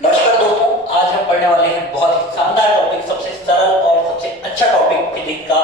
नमस्कार दोस्तों, आज हम पढ़ने वाले हैं बहुत ही शानदार टॉपिक, सबसे सरल और सबसे अच्छा टॉपिक फिजिक्स का,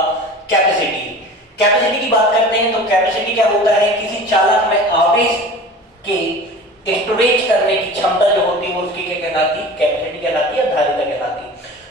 कैपेसिटी। कैपेसिटी की बात करते हैं तो कैपेसिटी क्या होता है? किसी चालक में आवेश के स्टोरेज करने की क्षमता जो होती है उसकी क्या कहलाती है? कैपेसिटी कहलाती है, धारिता कहलाती है।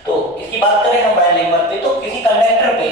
तो इसकी बात करें हम वायर नंबर पे, तो किसी कंडक्टर पे,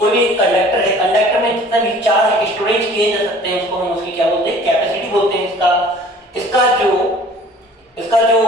कोई भी कंडक्टर है, कंडक्टर में जितना भी चार्ज स्टोरेज किए जा सकते हैं उसको हम उसकी क्या बोलते हैं? कैपेसिटी बोलते हैं। इसका जो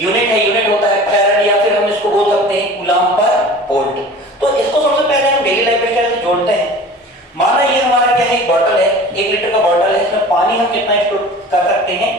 यूनिट है, यूनिट होता है फैराड, या फिर हम इसको बोल सकते हैं कूलम्ब पर वोल्ट। तो इसको सबसे पहले हम डेली लाइफ स्टाइल से जोड़ते हैं। माना ये हमारा क्या है, एक बॉटल है, 1 लीटर का बॉटल है, इसमें पानी हम कितना स्टोर कर सकते हैं?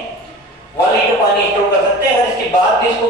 1 लीटर पानी स्टोर कर सकते हैं। अगर इसके बाद भी इसको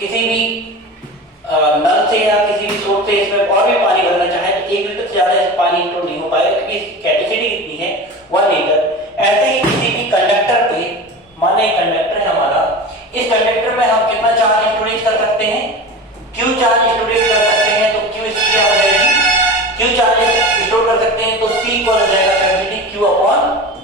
किसी भी नल से या किसी भी सोर्स से इसमें और भी पानी भरना चाहे तो 1 लीटर से ज्यादा पानी स्टोर नहीं हो पाएगा, क्योंकि इसकी कैपेसिटी कितनी है? 1 लीटर। ऐसे ही किसी भी कंडक्टर पे, माना एक कंडक्टर है हमारा, इस कंडक्टर में हम कितना चार्ज स्टोरेज कर सकते हैं? Q चार्ज स्टोरेज कर सकते हैं। तो Q इसकी क्या हो जाएगी? Q चार्ज स्टोर कर सकते हैं तो C इक्वल हो जाएगा capacity Q upon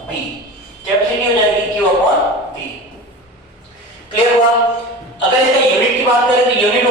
V। Capacity हो जाएगी Q अपॉन V। क्लियर हुआ? अगर इसका यूनिट की बात करें तो यूनिट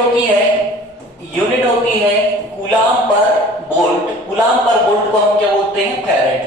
होती है कूलम्ब पर वोल्ट। कूलम्ब पर वोल्ट को हम क्या बोलते हैं? फैराड।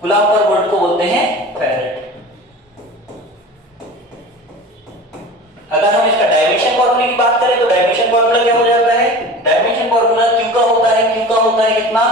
कूलम्ब पर वोल्ट को बोलते हैं फैराड। अगर हम इसका डायमेंशन फॉर्मूला की बात करें तो डायमेंशन फॉर्मूला क्या हो जाता है? डायमेंशन फॉर्मूला Q का होता है। Q का होता है कितना?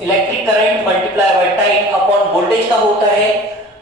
Electric current multiply by time upon voltage का होता है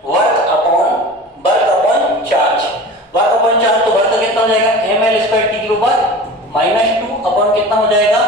work upon charge. Work upon charge, तो वर्क कितना हो जाएगा? ml स्क्वायर t की पावर -2 अपॉन कितना हो जाएगा?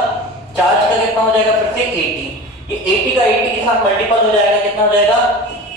चार्ज का कितना हो जाएगा? फिर से 80। ये 80 का 80 के साथ मल्टीपल हो जाएगा, कितना हो जाएगा?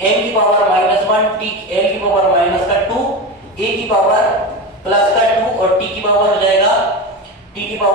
m की पावर -1 t l की पावर -2 a की पावर +2 और t की पावर हो जाएगा -2 कितना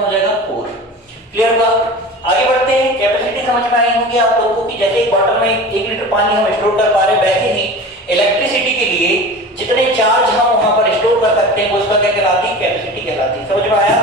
हो जाएगा? 4। क्लियर हुआ? आगे बढ़ते हैं। कैपेसिटी समझ में आई होगी आप लोगों को कि जैसे एक बॉटल में 1 लीटर पानी हम स्टोर कर पा रहे हैं, वैसे ही इलेक्ट्रिसिटी के लिए जितने चार्ज हम वहां पर स्टोर कर सकते हैं वो उसका क्या कहलाती है? कैपेसिटी कहलाती है। समझ में आया?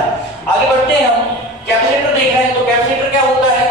आगे बढ़ते हैं। हम कैपेसिटर देख रहे हैं, तो कैपेसिटर क्या होता है?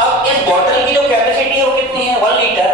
अब इस बॉटल की जो कैपेसिटी है वो कितनी है? 1 लीटर।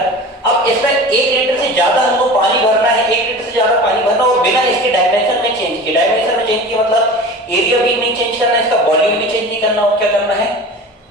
अब इसमें 1 लीटर से ज्यादा हमको पानी भरना है, 1 लीटर से ज्यादा पानी भरना, और बिना इसके डायमेंशन में चेंज किए। डायमेंशन में चेंज किया मतलब एरिया भी नहीं चेंज करना, इसका वॉल्यूम भी चेंज नहीं करना, और क्या करना है?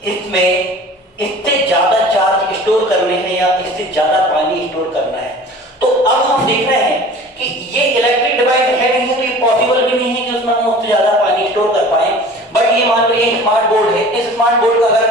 इसमें इससे ज्यादा चार्ज स्टोर करने हैं या इससे ज्यादा पानी स्टोर करना है। तो अब हम देख रहे हैं कि ये इलेक्ट्रिक डिवाइस है नहीं है, तो ये पॉसिबल भी नहीं है कि उसमें हम उससे ज्यादा पानी स्टोर कर पाए। बट ये मान लो ये स्मार्ट बोर्ड है, इस स्मार्ट बोर्ड का अगर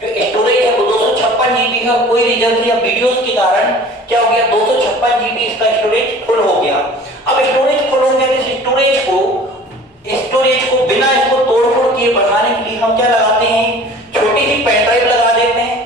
जो स्टोरेज है वो 256 जीबी है, और कोई रीजन से या वीडियोस के कारण क्या हो गया? 256 जीबी इसका स्टोरेज फुल हो गया। अब स्टोरेज फुल हो गया तो इस स्टोरेज को बिना इसको तोड़-फोड़ किए बढ़ाने के लिए हम क्या लगाते हैं? छोटी सी पेन ड्राइव लगा देते हैं,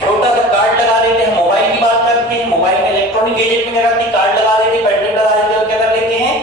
छोटा सा कार्ड लगा देते हैं। मोबाइल की बात करते हैं, मोबाइल में इलेक्ट्रॉनिक गैजेट में क्या करते हैं? कार्ड लगा देते हैं, पेन ड्राइव लगा देते हैं, और क्या कर लेते हैं?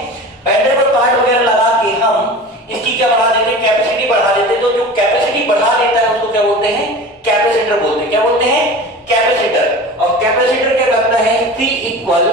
पेन ड्राइव और कार्ड वगैरह लगा के हम इसकी क्या बढ़ा देते हैं? कैपेसिटी बढ़ा देते हैं। तो जो कैपेसिटी बढ़ा देता है उसको क्या बोलते हैं? कैपेसिटर बोलते हैं। क्या बोलते हैं? कैपेसिटर। और कैपेसिटर क्या करता है? C equal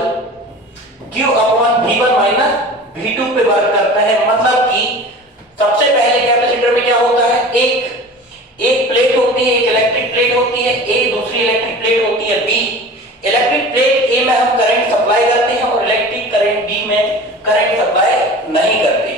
Q upon V1 - V2 पे वर्क करता है। मतलब कि सबसे पहले कैपेसिटर में क्या होता है? एक प्लेट होती है, एक इलेक्ट्रिक प्लेट होती है, A दूसरी इलेक्ट्रिक प्लेट होती है B। इलेक्ट्रिक प्लेट A में हम करंट सप्लाई करते हैं और इलेक्ट्रिक करंट B में करंट सप्लाई नहीं करते।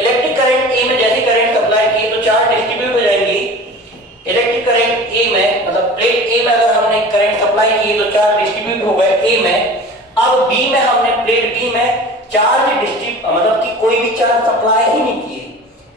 इलेक्ट्रिक करंट A में जैसे करंट सप्लाई किए तो चार्ज डिस्ट्रीब्यूट हो जाएंगे। इलेक्ट्रिक करंट A में, मतलब प्लेट A में अगर हमने करंट सप्लाई किए तो चार्ज डिस्ट्रीब्यूट हो गए A में। अब B में हमने प्लेट B में चार्ज मतलब कि कोई भी चार्ज सप्लाई ही नहीं किए,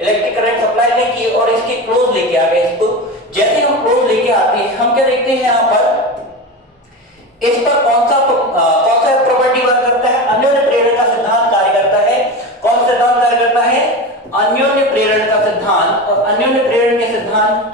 इलेक्ट्रिक करंट सप्लाई नहीं किए, और इसके क्लोज लेके आ गए इसको। जैसे हम क्लोज लेके आते हैं, हम क्या देखते हैं यहाँ पर? इस पर कौन सा प्रॉपर्टी वर्क करता है? अन्योन्य प्रेरण का सिद्धांत कार्य करता है। कौन सा सिद्धांत कार्य करता है? अन्योन्य प्रेरण का सिद्धांत। और अन्योन्य प्रेरण के सिद्धांत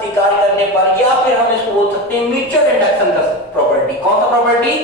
स्वीकार करने पर, या फिर हम इसको बोल सकते हैं म्यूचुअल इंडक्शन का प्रॉपर्टी। कौन सा property?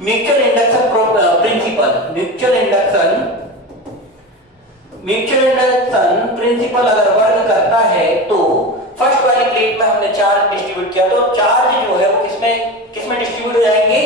Mutual induction principal. Mutual induction principal अगर वर्क करता है तो फर्स्ट वाली प्लेट में हमने चार्ज डिस्ट्रीब्यूट किया, तो चार्ज जो है वो किसमें डिस्ट्रीब्यूट हो जाएंगे?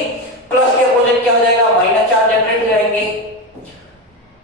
प्लस के अपोजिट क्या हो जाएगा? माइनस चार्ज जनरेट हो जाएंगे।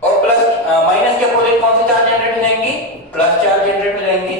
और प्लस माइनस के अपोजिट कौन से चार्ज जनरेट हो जाएंगे? प्लस चार्ज जनरेट हो जाएंगे।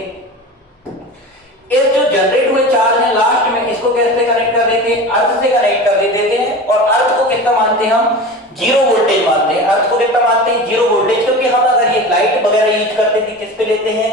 इस जो जनरेट हुए चार्ज है लास्ट में इसको कैसे कनेक्ट कर देते हैं? अर्थ से कनेक्ट कर देते हैं और अर्थ को कितना मानते हैं हम, जीरो वोल्टेज मानते हैं। अर्थ को कितना मानते हैं, जीरो वोल्टेज, क्योंकि हम अगर ये लाइट वगैरह यूज करते थे किस पे लेते हैं,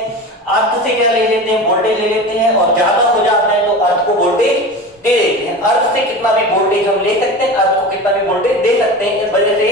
अर्थ से क्या ले लेते हैं, वोल्टेज ले लेते हैं, और ज्यादा हो जाता है तो अर्थ को वोल्टेज दे देते हैं। अर्थ से कितना भी वोल्टेज हम ले सकते हैं, अर्थ को कितना भी वोल्टेज दे सकते हैं। इस वजह से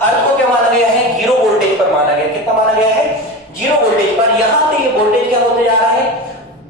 अर्थ को क्या माना गया है, जीरो वोल्टेज पर माना गया। कितना माना गया है, जीरो वोल्टेज पर। यहां से ये वोल्टेज क्या होते जा रहा है,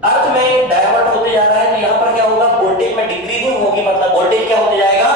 अर्थ में डाइवर्ट होते जा रहा है, तो यहाँ पर क्या होगा, वोल्टेज में डिक्रीजिंग होगी, मतलब वोल्टेज क्या होते जाएगा,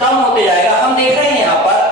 कम होते जाएगा। हम देख रहे हैं यहाँ पर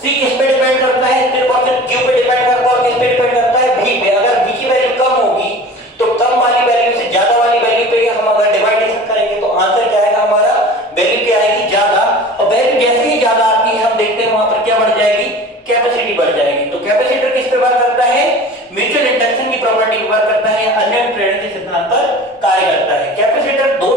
सी किस पे डिपेंड करता है, सिर्फ और सिर्फ क्यू पे डिपेंड करता है, और किस पे डिपेंड करता है, भी पे। अगर भी की वैल्यू कम होगी तो कम वाली वैल्यू से ज्यादा वाली वैल्यू पे हम अगर डिवाइडेशन करेंगे तो आंसर क्या आएगा हमारा, वैल्यू क्या आएगी, ज्यादा। और वैल्यू जैसे ही ज्यादा आती है हम देखते हैं वहां पर क्या बढ़ जाएगी, कैपेसिटी बढ़ जाएगी। तो कैपेसिटर किस पे वर्क करता है, म्यूचुअल इंडक्शन की प्रॉपर्टी पर वर्क करता है, या अन्य प्रेरण के सिद्धांत पर कार्य करता है। कैपेसिटर दो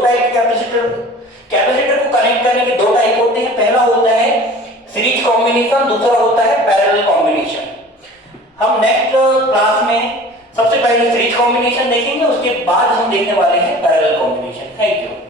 टाइप के कैपेसिटर को कनेक्ट करने के दो टाइप होते हैं। पहला होता है सीरीज कॉम्बिनेशन, दूसरा होता है पैरेलल कॉम्बिनेशन। हम नेक्स्ट क्लास में सबसे पहले सीरीज कॉम्बिनेशन देखेंगे, उसके बाद हम देखने वाले हैं पैरेलल कॉम्बिनेशन। Thank you.